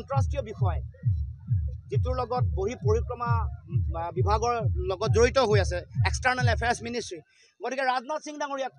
আন্তঃৰাষ্ট্ৰীয় বিষয় যিটোৰ লগত বহি পৰিক্ৰমা বিভাগৰ লগত জড়িত হৈ আছে এক্সটাৰ্নেল এফেয়াৰ্ছ মিনিষ্ট্ৰী। গতিকে ৰাজনাথ সিং ডাঙৰীয়াক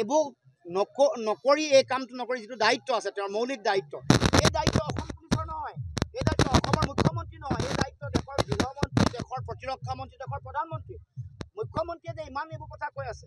এইবোৰ নকৰি এই কামটো নকৰি যিটো দায়িত্ব আছে তেওঁৰ মৌলিক দায়িত্ব, এই দায়িত্ব অসম পুলিচৰ নহয়, এই দায়িত্ব অসমৰ মুখ্যমন্ত্ৰী নহয়, এই দায়িত্ব দেশৰ গৃহমন্ত্ৰী, দেশৰ প্ৰতিৰক্ষা মন্ত্ৰী, দেশৰ প্ৰধানমন্ত্ৰী। মুখ্যমন্ত্ৰীয়ে যে ইমান এইবোৰ কথা কৈ আছে,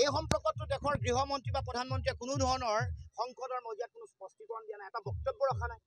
এই সম্পৰ্কতো দেশৰ গৃহমন্ত্ৰী বা প্ৰধানমন্ত্ৰীয়ে কোনো ধৰণৰ সংসদৰ মজিয়াত কোনো স্পষ্টীকৰণ দিয়া নাই, এটা বক্তব্য ৰখা নাই।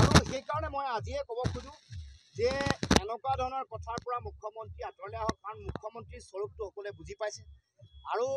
আৰু সেইকাৰণে মই আজিয়ে ক'ব খোজোঁ যে এনেকুৱা ধৰণৰ কথাৰ পৰা মুখ্যমন্ত্ৰী আঁতৰলৈ আহক, কাৰণ মুখ্যমন্ত্ৰীৰ স্বৰূপটো সকলোৱে বুজি পাইছে। আৰু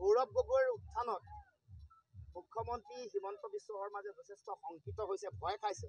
গৌৰৱ গগৈৰ উত্থানত মুখ্যমন্ত্ৰী হিমন্ত বিশ্ব শৰ্মা যে যথেষ্ট শংকিত হৈছে, ভয় খাইছে,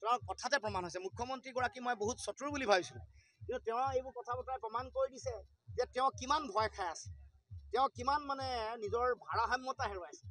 তেওঁৰ কথাতে প্ৰমাণ হৈছে। মুখ্যমন্ত্ৰীগৰাকী মই বহুত চতুৰ বুলি ভাবিছিলোঁ, কিন্তু তেওঁ এইবোৰ কথা বতৰাই প্ৰমাণ কৰি দিছে যে তেওঁ কিমান ভয় খাই আছে, তেওঁ কিমান মানে নিজৰ ভাৰসাম্যতা হেৰুৱাইছে।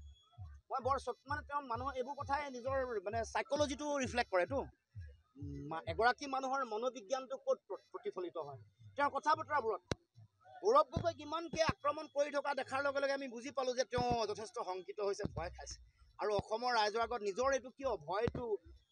মই বৰ মানে তেওঁ মানুহৰ এইবোৰ কথাই নিজৰ মানে চাইক'লজিটো ৰিফ্লেক্ট কৰেতো, এগৰাকী মানুহৰ মনোবিজ্ঞানটো ক'ত প্ৰতিফলিত হয় তেওঁৰ কথা বতৰাবোৰত। গৌৰৱ গগৈক ইমানকৈ আক্ৰমণ কৰি থকা দেখাৰ লগে লগে আমি বুজি পালোঁ যে তেওঁ যথেষ্ট শংকিত হৈছে, ভয় খাইছে। আৰু অসমৰ ৰাইজৰ আগত নিজৰ এইটো কিয় ভয়টো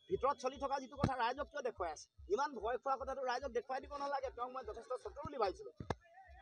ভিতৰত চলি থকা যিটো কথা ৰাইজক কিয় দেখুৱাই আছে, ইমান ভয় খোৱা কথাটো ৰাইজক দেখুৱাই দিব নালাগে, তেওঁক মই যথেষ্ট চতুৰ বুলি ভাবিছিলোঁ।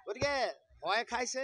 গতিকে ভয় খাইছে,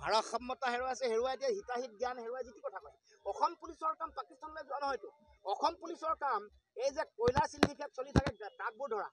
ভাৰসাম্যতা হেৰুৱাইছে, হেৰুৱাই এতিয়া হিতাহিত জ্ঞান হেৰুৱাই যিটো কথা কয়। অসম পুলিচৰ কাম পাকিস্তানলৈ যোৱা নহয়তো, অসম পুলিচৰ কাম এই যে কয়লা চিণ্ডিকেট চলি থাকে ট্ৰাকবোৰ ধৰা,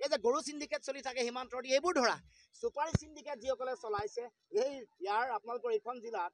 এই যে গৰু চিণ্ডিকেট চলি থাকে সীমান্তৰ দি এইবোৰ ধৰা, চুপাৰী চিণ্ডিকেট যিসকলে চলাইছে এই ইয়াৰ আপোনালোকৰ এইখন জিলাত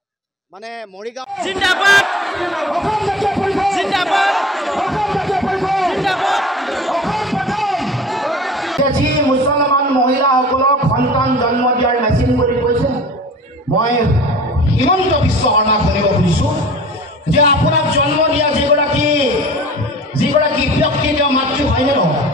মানে মৰিগাঁও জিন্দাবাদ জিন্দাবাদ যি মুছলমান মহিলাসকলক সন্তান জন্ম দিয়াৰ মেচিন বুলি কৈছে, মই হিমন্ত বিশ্ব শৰ্মাক শুনিব খুজিছোঁ যে আপোনাক জন্ম দিয়া যিগৰাকী ব্যক্তি তেওঁ মাতৃ হয়নে নহয়?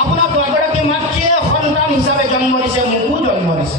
আপোনাক এগৰাকী মাতৃয়ে সন্তান হিচাপে জন্ম দিছে, মোকো জন্ম দিছে।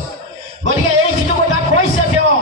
গতিকে এই যিটো কথা কৈছে তেওঁ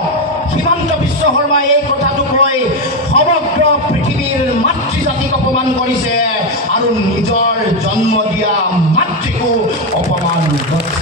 হিমন্ত বিশ্ব শৰ্মাই এই কথাটো কৈ সমগ্ৰ পৃথিৱীৰ মাতৃ জাতিক অপমান কৰিছে আৰু নিজৰ জন্ম দিয়া মাতৃকো অপমান কৰিছে।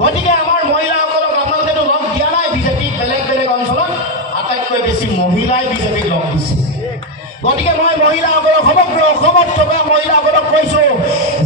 গতিকে আমাৰ মহিলাসকলক আপোনালোকেতো লগ দিয়া নাই বিজেপিক, বেলেগ বেলেগ অঞ্চলত আটাইতকৈ বেছি মহিলাই বিজেপিক লগ দিছে। গতিকে মই মহিলাসকলক সমগ্ৰ অসমত থকা মহিলাসকলক কৈছোঁ,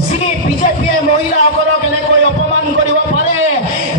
যি বিজেপিয়ে মহিলাসকলক এনেকৈ অপমান কৰিব পাৰে,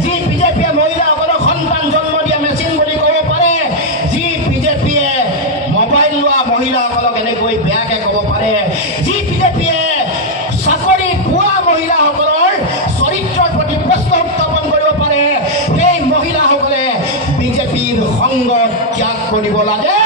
যি বিজেপিয়ে মহিলাসকলক সন্তান জন্ম দিয়া মেচিন বুলি ক'ব পাৰে, যি বিজেপিয়ে মোবাইল লোৱা মহিলাসকলক এনেকৈ বেয়াকৈ ক'ব পাৰে, যি বিজেপিয়ে চাকৰি পোৱা মহিলাসকলৰ চৰিত্ৰৰ প্ৰতি প্ৰশ্ন উত্থাপন কৰিব পাৰে, সেই মহিলাসকলে বিজেপিৰ সংগ ত্যাগ কৰিব লাগে,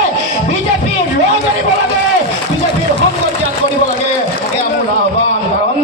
বিজেপিৰ ৰং আনিব লাগে, বিজেপিৰ সংগ ত্যাগ কৰিব লাগে। এয়া মোৰ আহ্বান। কাৰণ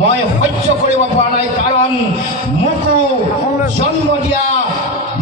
মই সহ্য কৰিব পৰা নাই, কাৰণ মোকো জন্ম দিয়া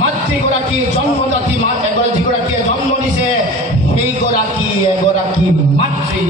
মাতৃগৰাকী জন্মদাত্ৰী যিগৰাকীয়ে জন্ম দিছে সেইগৰাকী এগৰাকী মাতৃ।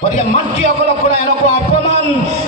গতিকে মাতৃসকলক কৰা এনেকুৱা অপমান,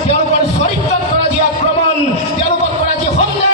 তেওঁলোকৰ চৰিত্ৰত কৰা যি আক্ৰমণ, তেওঁলোকক কৰা যি সন্দেহ,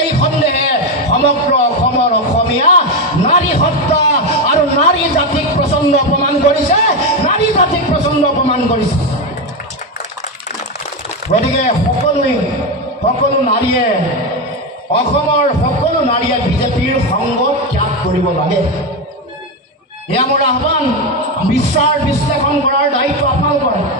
এই সন্দেহে সমগ্ৰ অসমৰ অসমীয়া নাৰী হত্যা আৰু নাৰী জাতিক প্ৰচণ্ড অপমান কৰিছে, নাৰী জাতিক প্ৰচণ্ড অপমান কৰিছে। গতিকে সকলো নাৰীয়ে, অসমৰ সকলো নাৰীয়ে বিজেপিৰ সংগ ত্যাগ কৰিব লাগে। এয়া মোৰ আহ্বান। বিচাৰ বিশ্লেষণ কৰাৰ দায়িত্ব আপোনালোকৰ।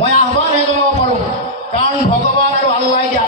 মই আহ্বান জনাব পাৰোঁ, কাৰণ ভগৱান আৰু আল্লাই দিয়া